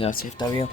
Ya, sí, está bien.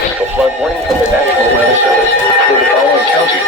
Coastal flood warning from the National Weather Service for the following counties.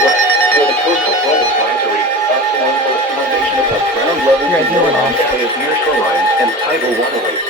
West, for the coastal flood advisory, up to one foot elevation above ground level Here, in if you went low-lying off. areas near shorelines and tidal waterways.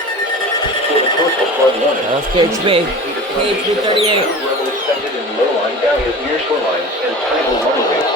For the coastal flood warning, That was 2 to 3 KHB. feet of elevation above 38. ground level expected in low-lying areas near shorelines and tidal waterways.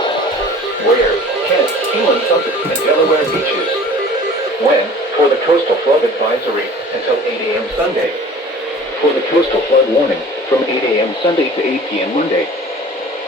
Where? Kent, Keeneland, Sussex, and Delaware beaches. When? For the coastal flood advisory until 8 a.m. Sunday. For the coastal flood warning from 8 a.m. Sunday to 8 p.m. Monday.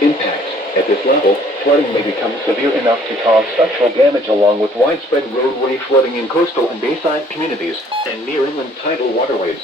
Impacts. At this level, flooding may become severe enough to cause structural damage along with widespread roadway flooding in coastal and bayside communities and near inland tidal waterways.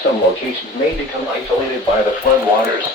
Some locations may become isolated by the flood waters.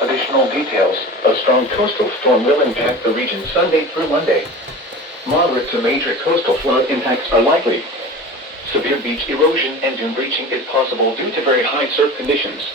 Additional details. A strong coastal storm will impact the region Sunday through Monday. Moderate to major coastal flood impacts are likely. Severe beach erosion and dune breaching is possible due to very high surf conditions.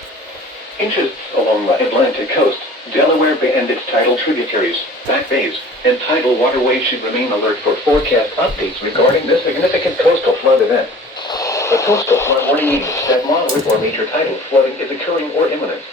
Interests along the Atlantic coast, Delaware Bay and its tidal tributaries, back bays, and tidal waterways should remain alert for forecast updates regarding this significant coastal flood event. A coastal flood warning means that moderate or major tidal flooding is occurring or imminent.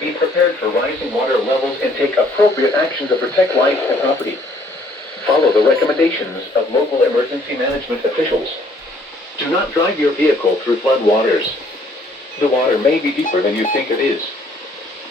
Be prepared for rising water levels and take appropriate action to protect life and property. Follow the recommendations of local emergency management officials. Do not drive your vehicle through flood waters. The water may be deeper than you think it is.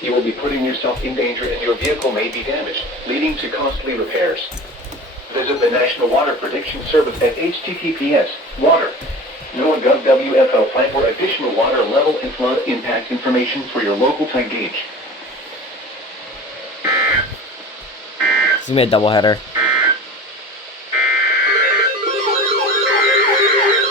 You will be putting yourself in danger and your vehicle may be damaged, leading to costly repairs. Visit the National Water Prediction Service at https://water.gov.wfl for additional water level and flood impact information for your local tide gauge. This is me a doubleheader.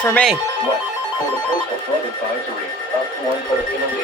For me.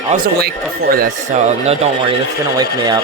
I was awake before this, so no, don't worry, that's gonna wake me up.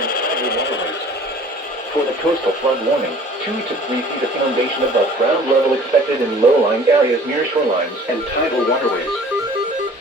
For the coastal flood warning, 2 to 3 feet of inundation above ground level expected in low-lying areas near shorelines and tidal waterways.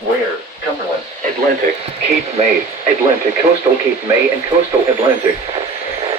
Where? Cumberland, Atlantic, Cape May, Atlantic Coastal Cape May and Coastal Atlantic.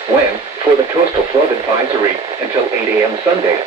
When? For the coastal flood advisory until 8 a.m. Sunday.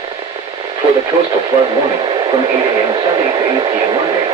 For the coastal flood warning from 8 a.m. Sunday to 8 p.m. Monday.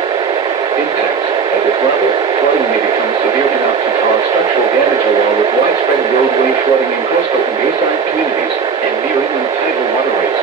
Impacts. At this level, flooding may become severe enough to cause structural damage along with widespread roadway flooding in coastal and bayside communities and near inland tidal waterways.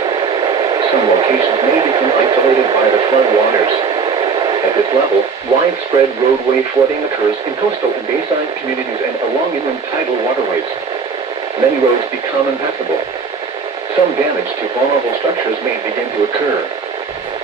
Some locations may become isolated by the flood waters. At this level, widespread roadway flooding occurs in coastal and bayside communities and along inland tidal waterways. Many roads become impassable. Some damage to vulnerable structures may begin to occur.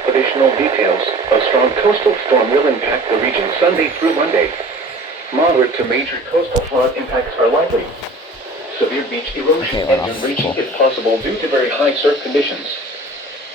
Additional details. A strong coastal storm will impact the region Sunday through Monday. Moderate to major coastal flood impacts are likely. Severe beach erosion and dune breaching is possible due to very high surf conditions.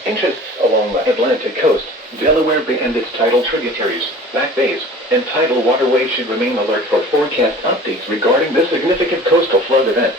Interests along the Atlantic coast, Delaware Bay and its tidal tributaries, back bays, and tidal waterways should remain alert for forecast updates regarding this significant coastal flood event.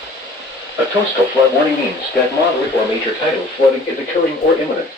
A coastal flood warning means that moderate or major tidal flooding is occurring or imminent.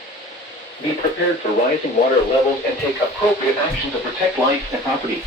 Be prepared for rising water levels and take appropriate action to protect life and property.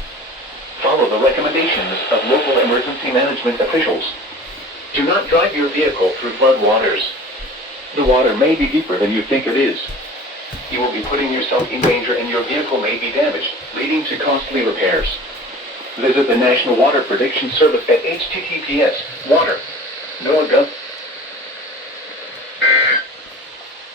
Follow the recommendations of local emergency management officials. Do not drive your vehicle through flood waters. The water may be deeper than you think it is. You will be putting yourself in danger and your vehicle may be damaged, leading to costly repairs. Visit the National Water Prediction Service at https://water.gov.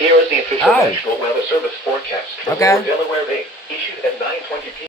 Here is the official National Weather Service forecast for Delaware Bay, issued at 9:20 p.m.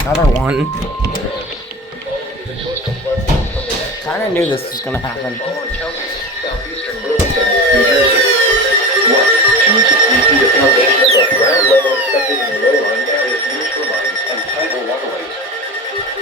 Another one. Kinda knew this was gonna happen. Southeastern Burlington, New Jersey. 1. 2 to 3 feet of elevation above ground level expected in low-lying areas near shorelines and tidal waterways.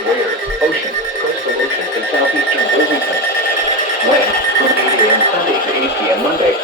Where? Ocean, coastal ocean in southeastern Burlington. When? From 8 a.m. Sunday to 8 p.m. Monday.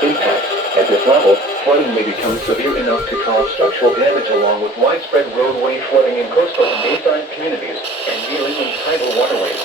Impacts. At this level, flooding may become severe enough to cause structural damage along with widespread roadway flooding in coastal and bayside communities and dealing in tidal waterways.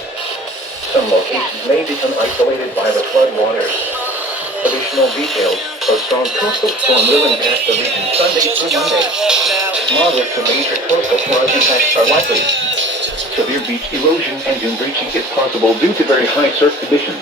Some locations may become isolated by the flood waters. Additional details: a strong coastal storm will impact the region Sunday through Monday. Moderate to major coastal flood impacts are likely. Severe beach erosion and dune breaching is possible due to very high surf conditions.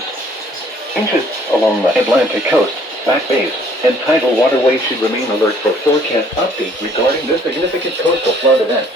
Interests along the Atlantic coast, back bays, and tidal waterways should remain alert for forecast updates regarding this significant coastal flood event.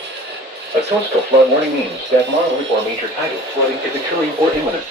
A coastal flood warning means that moderate or major tidal flooding is occurring or imminent.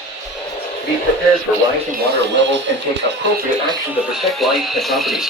Be prepared for rising water levels and take appropriate action to protect life and property.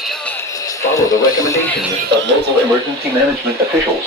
Follow the recommendations of local emergency management officials.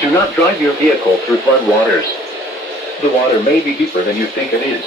Do not drive your vehicle through flood waters. The water may be deeper than you think it is.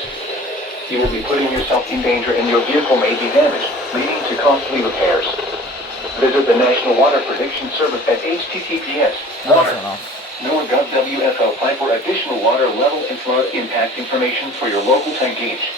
You will be putting yourself in danger and your vehicle may be damaged, leading to costly repairs. Visit the National Water Prediction Service at https NOAA.gov apply for additional water level and flood impact information for your local tank gauge.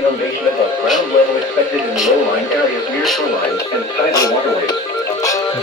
Foundation above ground level expected in low-lying areas near shorelines and tidal waterways.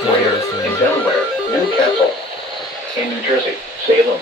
Where? In Delaware, Newcastle. In New Jersey, Salem.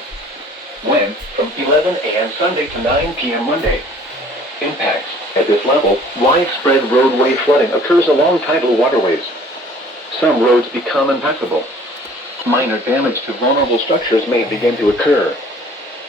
When? From 11 a.m. Sunday to 9 p.m. Monday. Impacts. At this level, widespread roadway flooding occurs along tidal waterways. Some roads become impassable. Minor damage to vulnerable structures may begin to occur.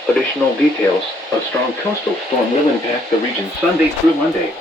Additional details: a strong coastal storm will impact the region Sunday through Monday.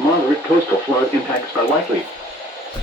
Moderate coastal flood impacts are likely.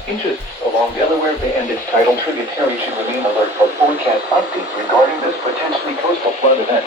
Interests along Delaware Bay and its tidal tributaries should remain alert for forecast updates regarding this potentially coastal flood event.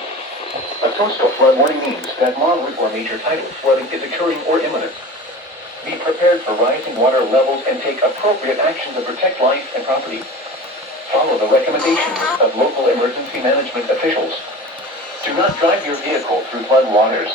A coastal flood warning means that moderate or major tidal flooding is occurring or imminent. Be prepared for rising water levels and take appropriate action to protect life and property. Follow the recommendations of local emergency management officials. Do not drive your vehicle through flood waters.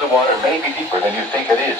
The water may be deeper than you think it is.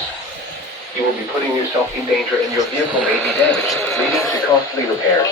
You will be putting yourself in danger and your vehicle may be damaged, leading to costly repairs.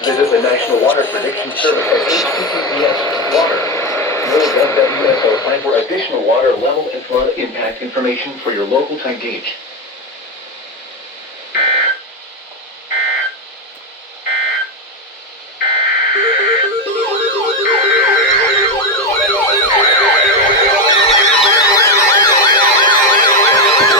Visit the National Water Prediction Service at https NOAA.gov apply for additional water level and flood impact information for your local tank gauge.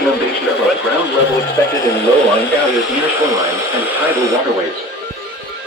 Foundation above ground level expected in low-lying areas near shorelines and tidal waterways.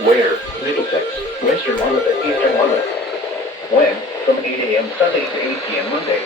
Where? Middlesex, Western Monmouth and Eastern Monmouth. When? From 8 a.m. Sunday to 8 p.m. Monday.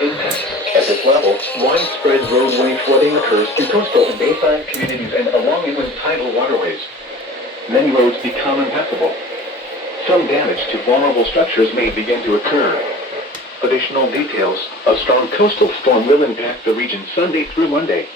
Impacts. At this level, widespread roadway flooding occurs in coastal and bayside communities and along inland tidal waterways. Many roads become impassable. Some damage to vulnerable structures may begin to occur. Additional details: a strong coastal storm will impact the region Sunday through Monday.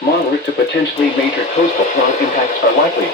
Moderate to potentially major coastal flood impacts are likely.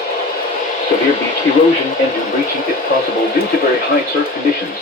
Severe beach erosion and dune breaching is possible due to very high surf conditions.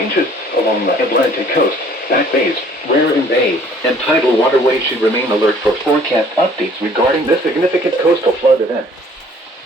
Interests along the Atlantic coast, back bays, Raritan Bay, and tidal waterways should remain alert for forecast updates regarding this significant coastal flood event.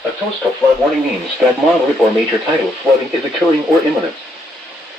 A coastal flood warning means that moderate or major tidal flooding is occurring or imminent.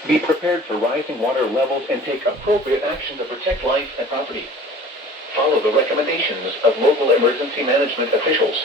Be prepared for rising water levels and take appropriate action to protect life and property. Follow the recommendations of local emergency management officials.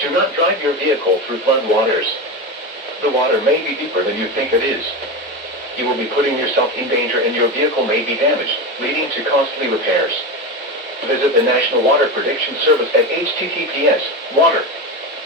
Do not drive your vehicle through flood waters. The water may be deeper than you think it is. You will be putting yourself in danger and your vehicle may be damaged, leading to costly repairs. Visit the National Water Prediction Service at https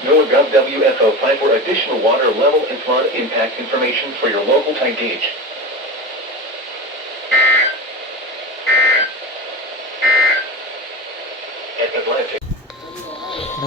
NOAA.gov apply for additional water level and flood impact information for your local tank gauge.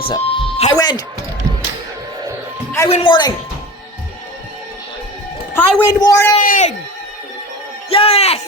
What's that? High wind! High wind warning! High wind warning! Yes!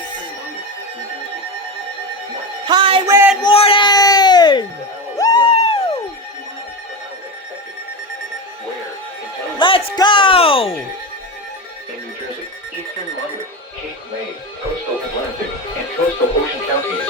High wind warning! Woo! Let's go! In New Jersey, Eastern Monmouth, Cape May, Coastal Atlantic, and Coastal Ocean counties.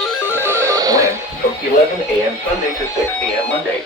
Wind from 11 a.m. Sunday to 6 a.m. Monday.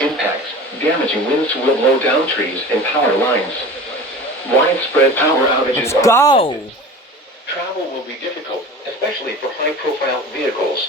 Impacts. Damaging winds will blow down trees and power lines. Widespread power outages. Let's go! Travel will be difficult, especially for high-profile vehicles.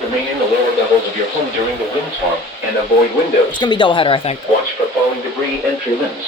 Remain in the lower levels of your home during the windstorm and avoid windows. It's gonna be doubleheader, I think. Watch for falling debris and tree limbs.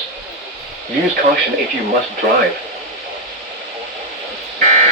Use caution if you must drive.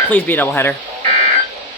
Please be a doubleheader.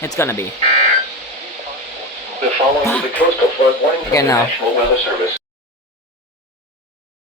It's gonna be. The following is the coastal flood warning from the Again, no. National Weather Service.